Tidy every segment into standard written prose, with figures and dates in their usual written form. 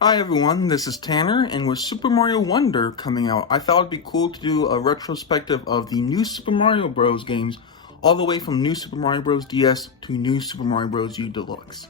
Hi everyone, this is Tanner, and with Super Mario Wonder coming out, I thought it'd be cool to do a retrospective of the new Super Mario Bros. Games, all the way from New Super Mario Bros. DS to New Super Mario Bros. U Deluxe.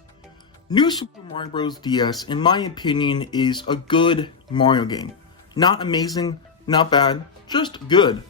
New Super Mario Bros. DS, in my opinion, is a good Mario game. Not amazing, not bad, just good.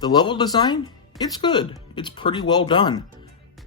The level design, it's good. It's pretty well done.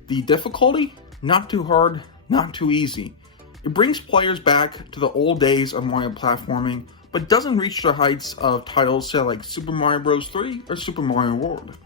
The difficulty, not too hard, not too easy. It brings players back to the old days of Mario platforming, but doesn't reach the heights of titles say like Super Mario Bros. 3 or Super Mario World.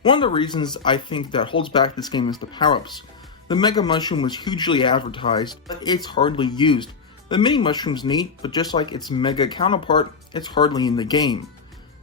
One of the reasons I think that holds back this game is the power-ups. The Mega Mushroom was hugely advertised, but it's hardly used. The Mini Mushroom's neat, but just like its Mega counterpart, it's hardly in the game.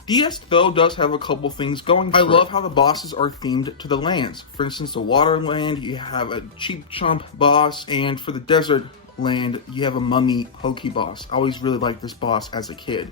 DS though does have a couple things going for it. I love how the bosses are themed to the lands. For instance, the water land, you have a Cheap Chump boss, and for the desert land, you have a Mummy Hokey boss. I always really liked this boss as a kid.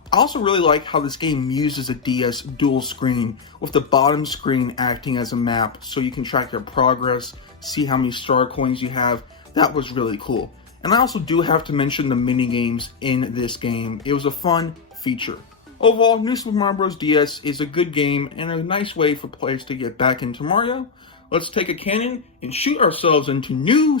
I also really like how this game uses a DS dual screen, with the bottom screen acting as a map so you can track your progress, see how many star coins you have. That was really cool. And I also do have to mention the mini games in this game. It was a fun feature. Overall, New Super Mario Bros. DS is a good game and a nice way for players to get back into Mario. Let's take a cannon and shoot ourselves into New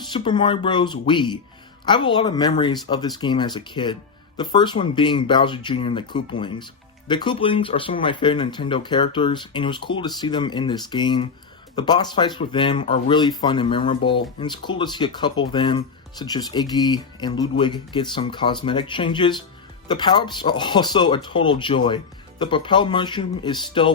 Super Mario Bros. Wii. I have a lot of memories of this game as a kid. The first one being Bowser Jr. and the Koopalings. The Koopalings are some of my favorite Nintendo characters, and it was cool to see them in this game. The boss fights with them are really fun and memorable, and it's cool to see a couple of them, such as Iggy and Ludwig, get some cosmetic changes. The power-ups are also a total joy. The Propel Mushroom is still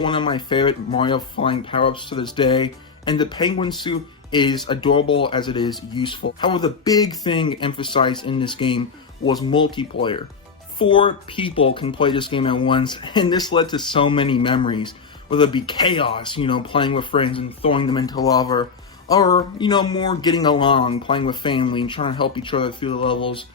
one of my favorite Mario flying power-ups to this day, and the Penguin Suit is adorable as it is useful. However, the big thing emphasized in this game was multiplayer. 4 people can play this game at once, and this led to so many memories. Whether it be chaos, playing with friends and throwing them into lava, or, more getting along, playing with family and trying to help each other through the levels.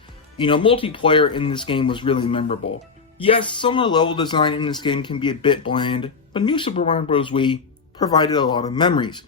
Multiplayer in this game was really memorable. Yes, some of the level design in this game can be a bit bland, but New Super Mario Bros. Wii provided a lot of memories.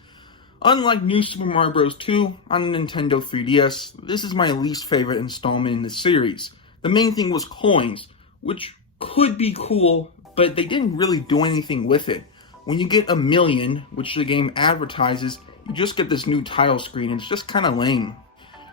Unlike New Super Mario Bros. 2 on the Nintendo 3DS, this is my least favorite installment in the series. The main thing was coins, which could be cool, but they didn't really do anything with it. When you get a million, which the game advertises, you just get this new title screen, and it's just kind of lame.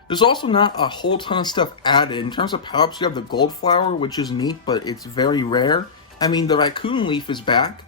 There's also not a whole ton of stuff added. In terms of power-ups, you have the gold flower, which is neat, but it's very rare. I mean, the raccoon leaf is back.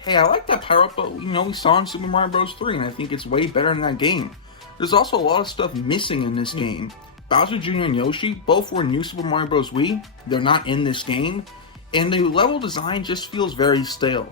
Hey, I like that power-up, but we saw in Super Mario Bros. 3, and I think it's way better in that game. There's also a lot of stuff missing in this game. Bowser Jr. and Yoshi both were in New Super Mario Bros. Wii. They're not in this game, and the level design just feels very stale.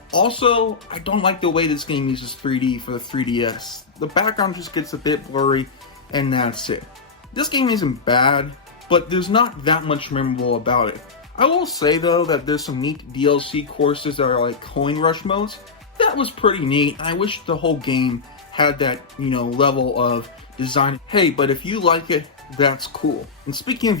Also, I don't like the way this game uses 3D for the 3DS. The background just gets a bit blurry, and that's it. This game isn't bad, but there's not that much memorable about it. I will say though that there's some neat DLC courses that are like coin rush modes. That was pretty neat. I wish the whole game had that, level of design. Hey, but if you like it, that's cool. And speaking of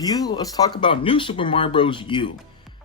you, let's talk about New Super Mario Bros. U.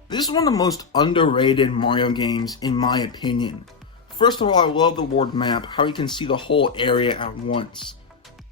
This is one of the most underrated Mario games in my opinion. First of all, I love the world map, how you can see the whole area at once.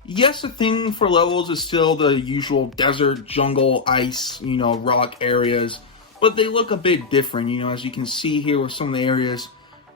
Yes, the thing for levels is still the usual desert, jungle, ice, rock areas. But they look a bit different, as you can see here with some of the areas.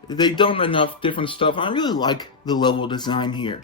They've done enough different stuff, and I really like the level design here.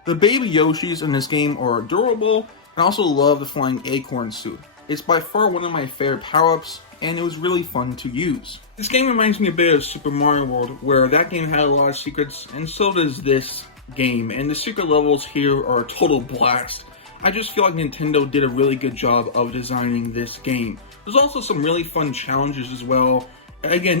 The baby Yoshis in this game are adorable, and I also love the flying acorn suit. It's by far one of my favorite power-ups, and it was really fun to use. This game reminds me a bit of Super Mario World, where that game had a lot of secrets, and so does this game, and the secret levels here are a total blast. I just feel like Nintendo did a really good job of designing this game. There's also some really fun challenges as well. Again,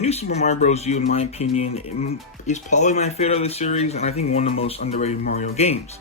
New Super Mario Bros. U, in my opinion, is probably my favorite of the series, and I think one of the most underrated Mario games.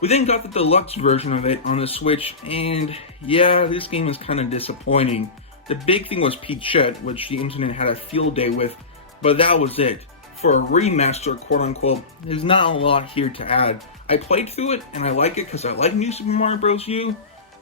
We then got the deluxe version of it on the Switch, and yeah, this game is kind of disappointing. The big thing was Peachette, which the internet had a field day with, but that was it. For a remaster, quote-unquote, there's not a lot here to add. I played through it, and I like it because I like New Super Mario Bros. U,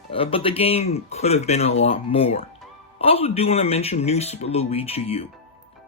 but the game could have been a lot more. I also do want to mention New Super Luigi U.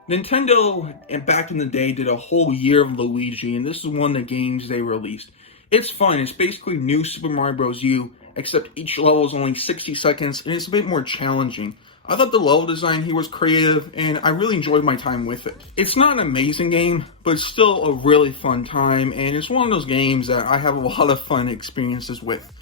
Nintendo, back in the day, did a whole year of Luigi, and this is one of the games they released. It's fun. It's basically New Super Mario Bros. U except each level is only 60 seconds and it's a bit more challenging. I thought the level design here was creative, and I really enjoyed my time with it. It's not an amazing game, but it's still a really fun time, and it's one of those games that I have a lot of fun experiences with.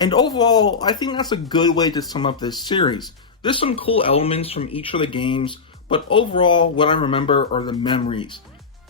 And overall, I think that's a good way to sum up this series. There's some cool elements from each of the games, but overall, what I remember are the memories.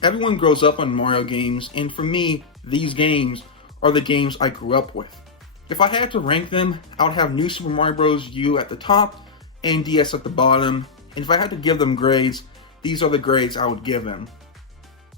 Everyone grows up on Mario games, and for me, these games are the games I grew up with. If I had to rank them, I would have New Super Mario Bros. U at the top, and DS at the bottom, and if I had to give them grades, these are the grades I would give them.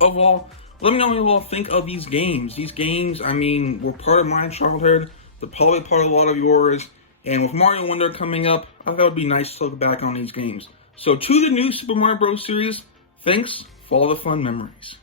Overall, let me know what you all think of these games. These games, I mean, were part of my childhood, they're probably part of a lot of yours, and with Mario Wonder coming up, I thought it would be nice to look back on these games. So to the new Super Mario Bros. Series, thanks for all the fun memories.